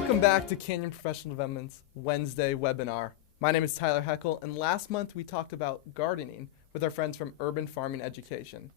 Welcome back to Canyon Professional Development's Wednesday webinar. My name is Tyler Heckel, and last month we talked about gardening with our friends from Urban Farming Education.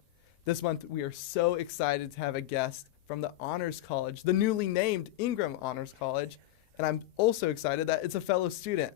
This month we are so excited to have a guest from the Honors College, the newly named Ingram Honors College, and I'm also excited that it's a fellow student.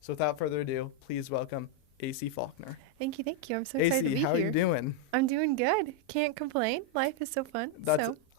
So without further ado, please welcome Acey Faulkner. Thank you. I'm so excited to be here. Acey, how are you doing? I'm doing good. Can't complain. Life is so fun.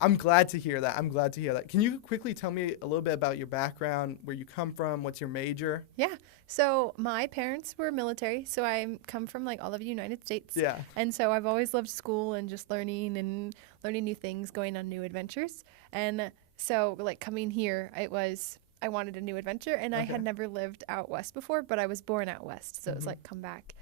I'm glad to hear that. Can you quickly tell me a little bit about your background, where you come from, what's your major? Yeah. So my parents were military, so I come from like all of the United States. Yeah. And so I've always loved school and just learning new things, going on new adventures. And so like coming here, I wanted a new adventure, and I had never lived out west before, but I was born out west, so it was like come back.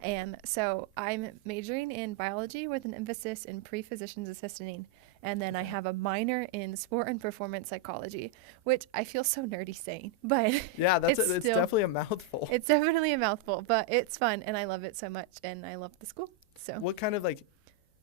And so I'm majoring in biology with an emphasis in pre-physician's assisting, and then I have a minor in sport and performance psychology, which I feel so nerdy saying, but yeah, it's definitely a mouthful. It's definitely a mouthful, but it's fun, and I love it so much, and I love the school. So what kind of like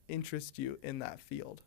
interests you in that field?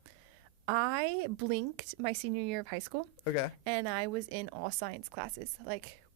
I blinked my senior year of high school. Okay. And I was in all science classes.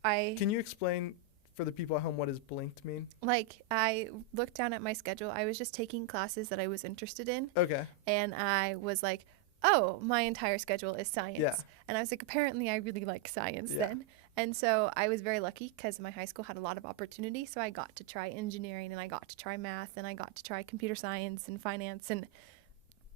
Can you explain for the people at home what does blinked mean? Like, I looked down at my schedule. I was just taking classes that I was interested in. Okay. And I was like, oh, my entire schedule is science. Yeah. And I was like, apparently I really like science then. And so I was very lucky because my high school had a lot of opportunity. So I got to try engineering, and I got to try math, and I got to try computer science and finance, and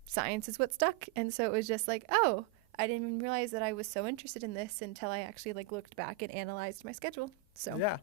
science is what stuck. And so it was just like, oh, I didn't even realize that I was so interested in this until I actually like looked back and analyzed my schedule. So yeah.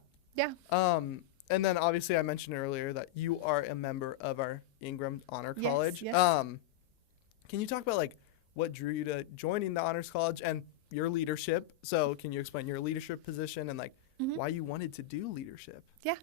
And then obviously I mentioned earlier that you are a member of our Ingram Honor College. Yes. Can you talk about like what drew you to joining the Honors College and your leadership? So can you explain your leadership position and like why you wanted to do leadership? Yeah.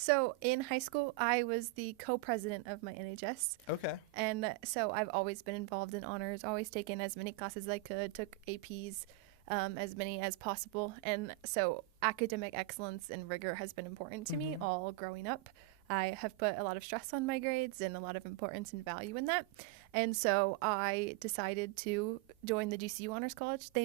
So in high school, I was the co-president of my NHS. Okay. And so I've always been involved in honors, always taken as many classes as I could, took APs, as many as possible. And so academic excellence and rigor has been important to me all growing up. I have put a lot of stress on my grades and a lot of importance and value in that. And so I decided to join the GCU Honors College. They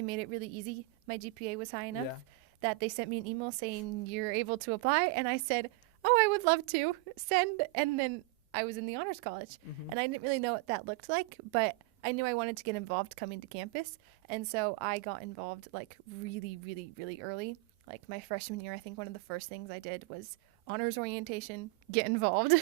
made it really easy. My GPA was high enough that they sent me an email saying you're able to apply. And I said, oh, I would love to send. And then I was in the Honors College. And I didn't really know what that looked like, but I knew I wanted to get involved coming to campus. And so I got involved like really, really, really early. Like my freshman year, I think one of the first things I did was honors orientation, get involved,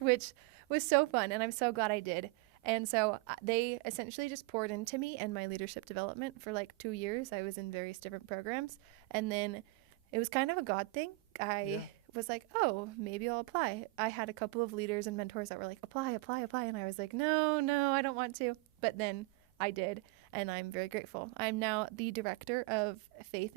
which was so fun. And I'm so glad I did. And so they essentially just poured into me and my leadership development for like 2 years. I was in various different programs. And then it was kind of a God thing. I was like, oh, maybe I'll apply. I had a couple of leaders and mentors that were like, apply. And I was like, no, I don't want to. But then I did, and I'm very grateful. I'm now the director of Faith,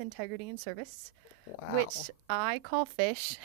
Integrity, and Service, which I call FISH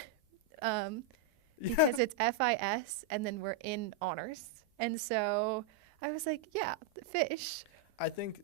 because it's FIS, and then we're in honors. And so I was like, yeah, FISH. I think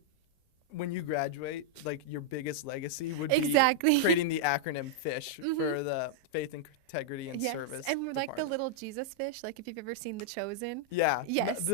when you graduate, like your biggest legacy would be creating the acronym FISH for the Faith, Integrity, and Service. And we're like the little Jesus fish, like if you've ever seen The Chosen. Yeah. Yes.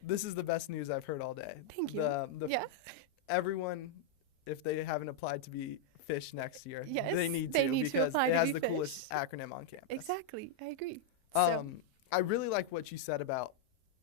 This is the best news I've heard all day. Thank you. Everyone, if they haven't applied to be FISH next year, they need to because apply it has to the FISH. coolest acronym on campus. Exactly. I agree. I really like what you said about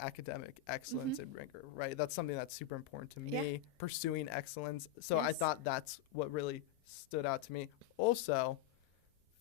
academic excellence and rigor, right? That's something that's super important to me, pursuing excellence. So I thought that's what really stood out to me. Also,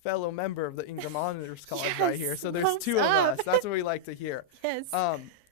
fellow member of the Ingram Honors College right here. So there's two of us. That's what we like to hear. Yes.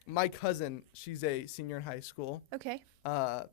My cousin, she's a senior in high school. Okay. And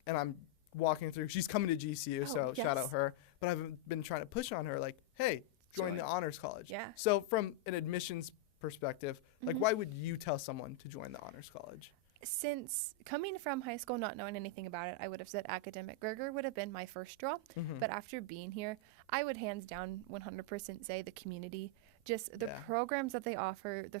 I'm walking through. She's coming to GCU, so shout out her. But I've been trying to push on her, like, hey, join the Honors College. Yeah. So from an admissions perspective, like, why would you tell someone to join the Honors College? Since coming from high school, not knowing anything about it, I would have said academic rigor would have been my first draw. But after being here, I would hands down 100% say the community, just the programs that they offer, the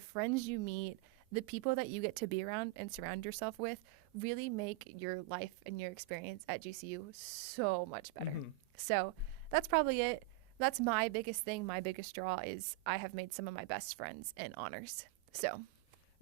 friends you meet, the people that you get to be around and surround yourself with really make your life and your experience at GCU so much better. So that's probably it. That's my biggest thing. My biggest draw is I have made some of my best friends in honors. So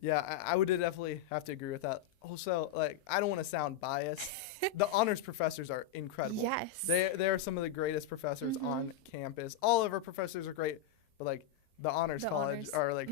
Yeah, I would definitely have to agree with that. Also, like, I don't want to sound biased. The honors professors are incredible. Yes. They are some of the greatest professors on campus. All of our professors are great, but like the honors college are like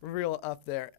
real up there.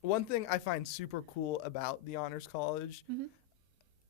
One thing I find super cool about the honors college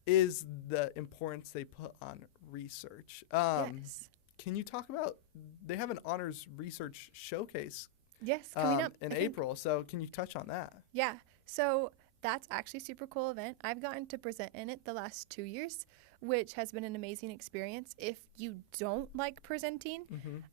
is the importance they put on research. Yes. Can you talk about, they have an honors research showcase Yes, coming up in April. So can you touch on that? Yeah. So that's actually a super cool event. I've gotten to present in it the last 2 years, which has been an amazing experience. If you don't like presenting,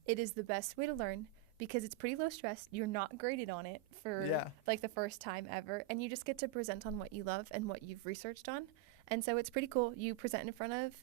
it is the best way to learn because it's pretty low stress. You're not graded on it for like the first time ever. And you just get to present on what you love and what you've researched on. And so it's pretty cool. You present in front of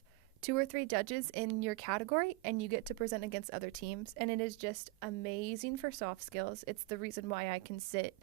2 or 3 judges in your category, and you get to present against other teams. And it is just amazing for soft skills. It's the reason why I can sit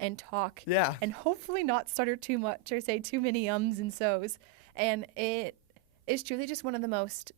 and talk and hopefully not stutter too much or say too many ums and so's. And it is truly just one of the most,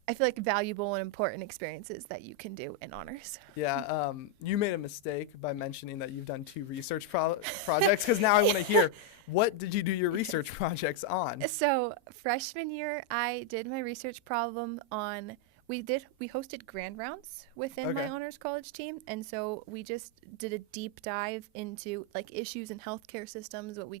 I feel like, valuable and important experiences that you can do in honors. Yeah, you made a mistake by mentioning that you've done 2 research projects, because now I want to hear, what did you do your research projects on? So freshman year, I did my research problem on, we hosted grand rounds within my honors college team. And so we just did a deep dive into like issues in healthcare systems, what we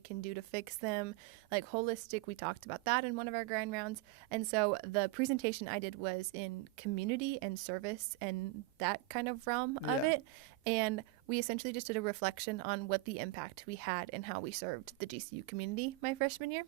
can do to fix them, like holistic. We talked about that in one of our grand rounds. And so the presentation I did was in community and service and that kind of realm of it. And we essentially just did a reflection on what the impact we had and how we served the GCU community my freshman year.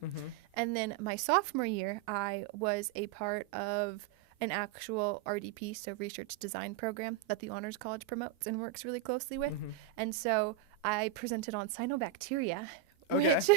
And then my sophomore year, I was a part of an actual RDP, so research design program that the Honors College promotes and works really closely with. And so I presented on cyanobacteria, which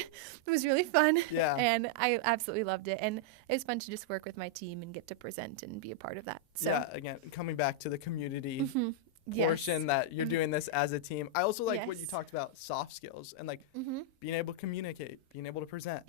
was really fun. And I absolutely loved it. And it was fun to just work with my team and get to present and be a part of that. So yeah, again, coming back to the community portion that you're doing this as a team. I also like what you talked about, soft skills and like being able to communicate, being able to present.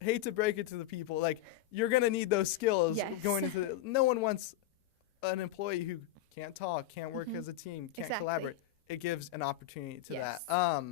Hate to break it to the people, like, you're going to need those skills going into no one wants an employee who can't talk, can't work as a team, can't collaborate. It gives an opportunity to that.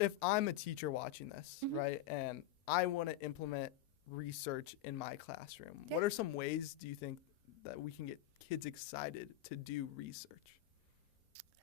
If I'm a teacher watching this, right, and I want to implement research in my classroom, what are some ways do you think that we can get kids excited to do research?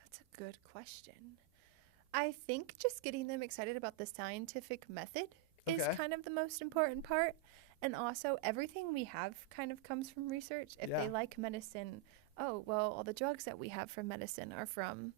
That's a good question. I think just getting them excited about the scientific method is kind of the most important part. And also everything we have kind of comes from research. If they like medicine, oh, well, all the drugs that we have from medicine are from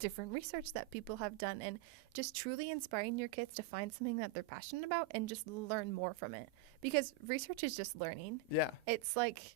different research that people have done. And just truly inspiring your kids to find something that they're passionate about and just learn more from it. Because research is just learning. It's like,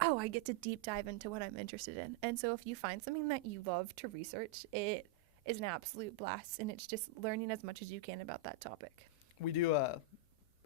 oh, I get to deep dive into what I'm interested in. And so if you find something that you love to research, it is an absolute blast. And it's just learning as much as you can about that topic. We do,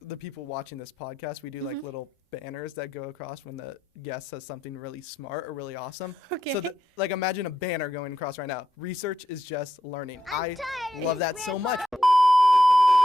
the people watching this podcast, we do like little banners that go across when the guest says something really smart or really awesome. So like imagine a banner going across right now. Research is just learning. I love that so much.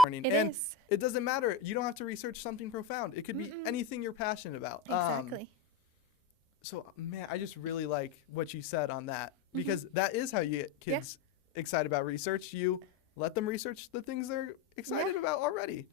Learning. And it doesn't matter. You don't have to research something profound. It could be anything you're passionate about. Exactly. So, man, I just really like what you said on that, because that is how you get kids excited about research. You let them research the things they're excited about already.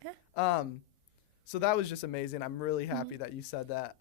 So that was just amazing. I'm really happy that you said that.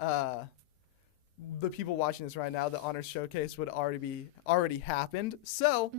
The people watching this right now, the honors showcase would already happened. So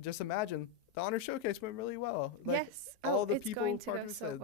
just imagine the honors showcase went really well. Like, all the people participated.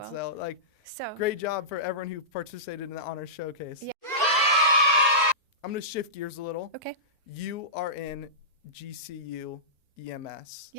So great job for everyone who participated in the honors showcase. I'm going to shift gears a little. You are in GCU EMS.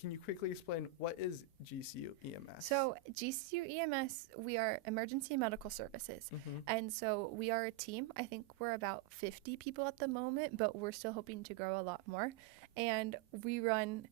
Can you quickly explain what is GCU EMS? So GCU EMS, we are emergency medical services. And so we are a team. I think we're about 50 people at the moment, but we're still hoping to grow a lot more. And we run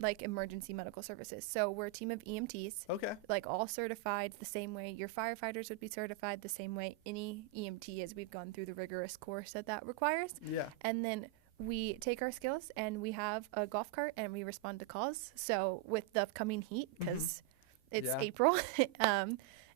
like emergency medical services. So we're a team of EMTs. Like all certified the same way your firefighters would be certified, the same way any EMT is. We've gone through the rigorous course that requires. And then we take our skills and we have a golf cart and we respond to calls. So with the upcoming heat, because it's April,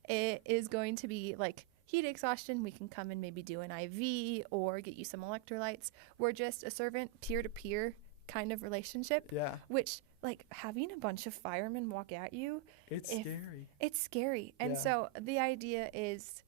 it is going to be like heat exhaustion. We can come and maybe do an IV or get you some electrolytes. We're just a servant peer-to-peer kind of relationship. Yeah. Which, like, having a bunch of firemen walk at you, It's scary. It's scary. And Yeah. so the idea is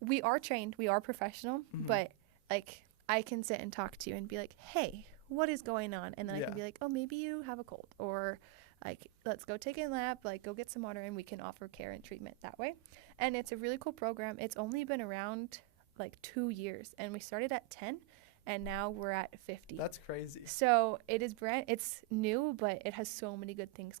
we are trained, we are professional, Mhm. but, like, I can sit and talk to you and be like, hey, what is going on? And then I Yeah. can be like, oh, maybe you have a cold, or like, let's go take a nap, like go get some water, and we can offer care and treatment that way. And it's a really cool program. It's only been around like 2 years, and we started at 10 and now we're at 50. That's crazy. So it's new, but it has so many good things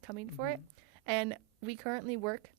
coming for it. And we currently work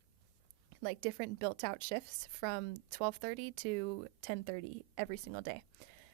like different built out shifts from 12:30 to 10:30 every single day.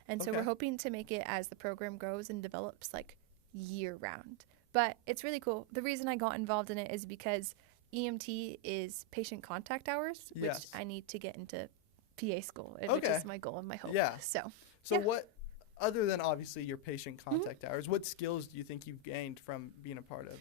And so we're hoping to make it, as the program grows and develops, like year round. But it's really cool. The reason I got involved in it is because EMT is patient contact hours, which I need to get into PA school, which is my goal and my hope. Yeah. So what, other than obviously your patient contact hours, what skills do you think you've gained from being a part of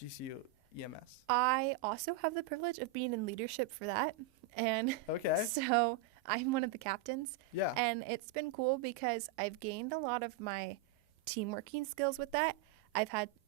GCU EMS? I also have the privilege of being in leadership for that. And so I'm one of the captains. Yeah. And it's been cool because I've gained a lot of my team working skills with that.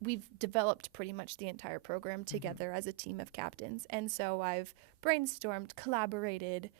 We've developed pretty much the entire program together as a team of captains. And so I've brainstormed, collaborated,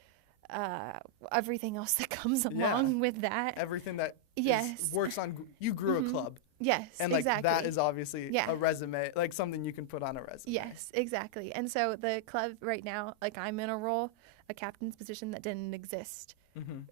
everything else that comes along with that. Everything that works on, you grew a club. Yes, and like exactly. that is obviously a resume, like something you can put on a resume. Yes, exactly. And so the club right now, like I'm in a captain's position that didn't exist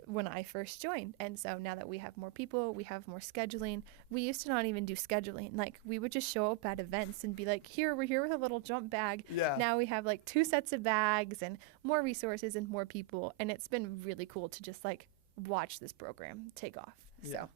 when I first joined. And so now that we have more people, we have more scheduling. We used to not even do scheduling. Like we would just show up at events and be like, we're here with a little jump bag. Yeah. Now we have like 2 sets of bags and more resources and more people. And it's been really cool to just like watch this program take off. So. Yeah.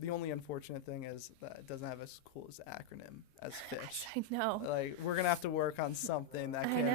The only unfortunate thing is that it doesn't have as cool as the acronym as FISH. Yes, I know. Like we're gonna have to work on something that can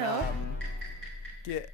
get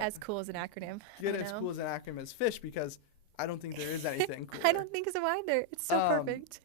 as cool as an acronym. Get as cool as an acronym as FISH, because I don't think there is anything cool. I don't think so either. It's so perfect.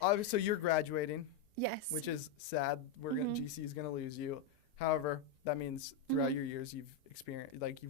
Obviously, you're graduating. Yes. Which is sad. GC is gonna lose you. However, that means throughout your years you've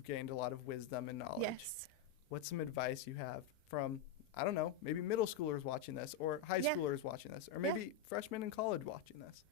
gained a lot of wisdom and knowledge. Yes. What's some advice you have from, I don't know, maybe middle schoolers watching this, or high schoolers watching this, or maybe freshmen in college watching this?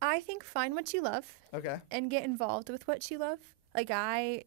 I think find what you love. Okay. And get involved with what you love. Like I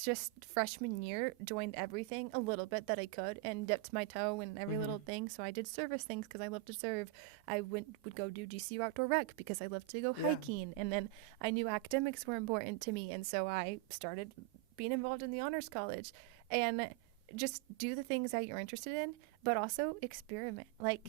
just freshman year joined everything a little bit that I could and dipped my toe in every little thing. So I did service things because I love to serve. I would go do GCU outdoor rec because I love to go hiking. And then I knew academics were important to me. And so I started being involved in the Honors College. And just do the things that you're interested in, but also experiment. Like,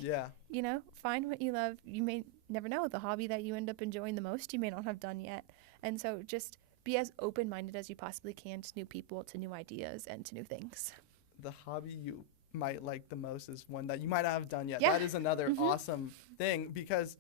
find what you love. You may never know. The hobby that you end up enjoying the most, you may not have done yet. And so just be as open-minded as you possibly can to new people, to new ideas, and to new things. The hobby you might like the most is one that you might not have done yet. Yeah. That is another awesome thing, because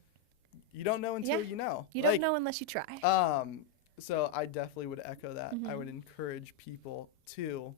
you don't know until you know. You don't know unless you try. So I definitely would echo that. I would encourage people to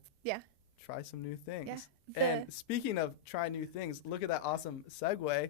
try some new things. Yeah. And speaking of try new things, look at that awesome segue.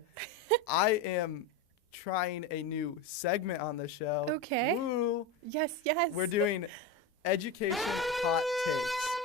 I am trying a new segment on the show. Okay. Woo. Yes. We're doing education hot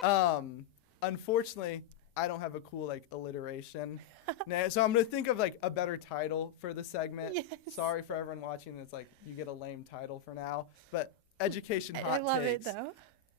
takes. Unfortunately, I don't have a cool alliteration. So I'm going to think of a better title for the segment. Yes. Sorry for everyone watching. It's you get a lame title for now. But education hot takes. I love it though.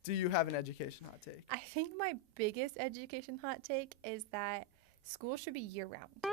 Do you have an education hot take? I think my biggest education hot take is that school should be year-round.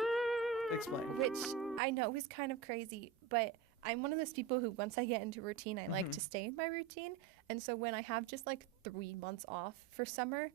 Explain. Which I know is kind of crazy, but I'm one of those people who, once I get into routine, I like to stay in my routine. And so when I have just 3 months off for summer,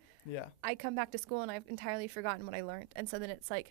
I come back to school and I've entirely forgotten what I learned. And so then it's I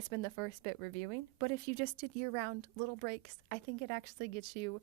spend the first bit reviewing. But if you just did year-round little breaks, I think it actually gets you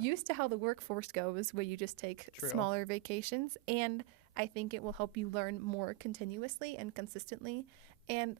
used to how the workforce goes, where you just take smaller vacations. And I think it will help you learn more continuously and consistently, and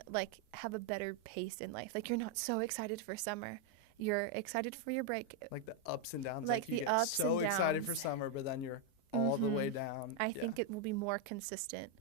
have a better pace in life. You're not so excited for summer. You're excited for your break. The ups and downs. You get so excited for summer, but then you're all the way down. I think it will be more consistent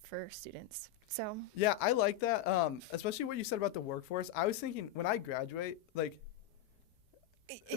for students. So yeah, I like that. Especially what you said about the workforce. I was thinking when I graduate,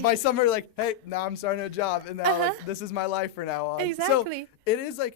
by summer, hey, now I'm starting a job, and now this is my life from now on. Exactly. So it is a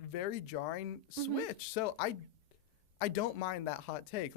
very jarring switch. So I don't mind that hot take.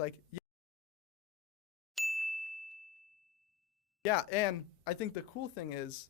Yeah, and I think the cool thing is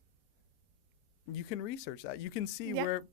you can research that. You can see where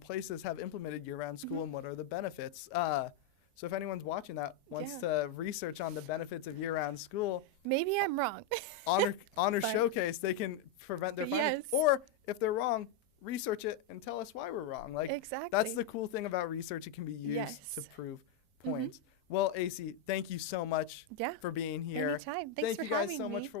places have implemented year-round school and what are the benefits. So if anyone's watching that wants to research on the benefits of year-round school, maybe I'm wrong. Honor Showcase, they can prevent their findings. Or if they're wrong, research it and tell us why we're wrong. Like exactly. That's the cool thing about research. It can be used to prove points. Well, Acey, thank you so much for being here. Anytime. Thanks for having me. Thank you guys so much for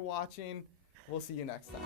watching. We'll see you next time.